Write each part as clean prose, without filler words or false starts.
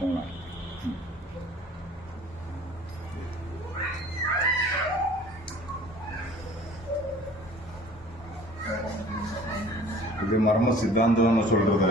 இது மர்ம சித்தாந்தம்னு சொல்றது.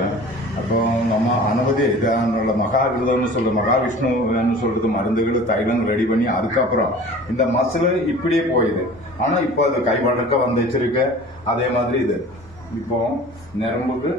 அப்போ நம்ம அனுமதி இதான மகாவிரதம்னு சொல்றது, மகாவிஷ்ணுன்னு சொல்றது மருந்துகள் தைலம் ரெடி பண்ணி அதுக்கப்புறம் இந்த மசில் இப்படியே போயிடுது. ஆனா இப்போ அது கை வழக்க வந்துச்சிருக்க. அதே மாதிரி இது இப்போ நரம்புக்கு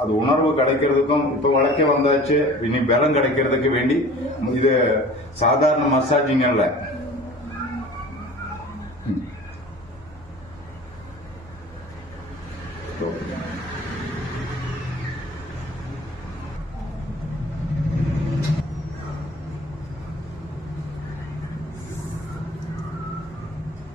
அது உணர்வு கிடைக்கிறதுக்கும் இப்போ வழக்கே வந்தாச்சு. இனி பலம் கிடைக்கிறதுக்கு வேண்டி இது சாதாரண மசாஜிங் அல்ல.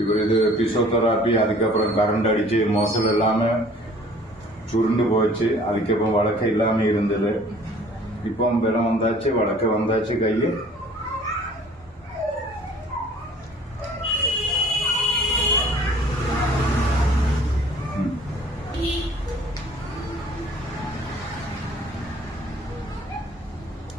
இவர் இது பிசியோதெராப்பி, அதுக்கப்புறம் கரண்ட் அடிச்சு மசில் எல்லாமே சுருண்டு போச்சு. அதுக்கப்புறம் வழக்கம் இல்லாம இருந்தது. இப்போ பலம் வந்தாச்சு, வழக்க வந்தாச்சு கையை.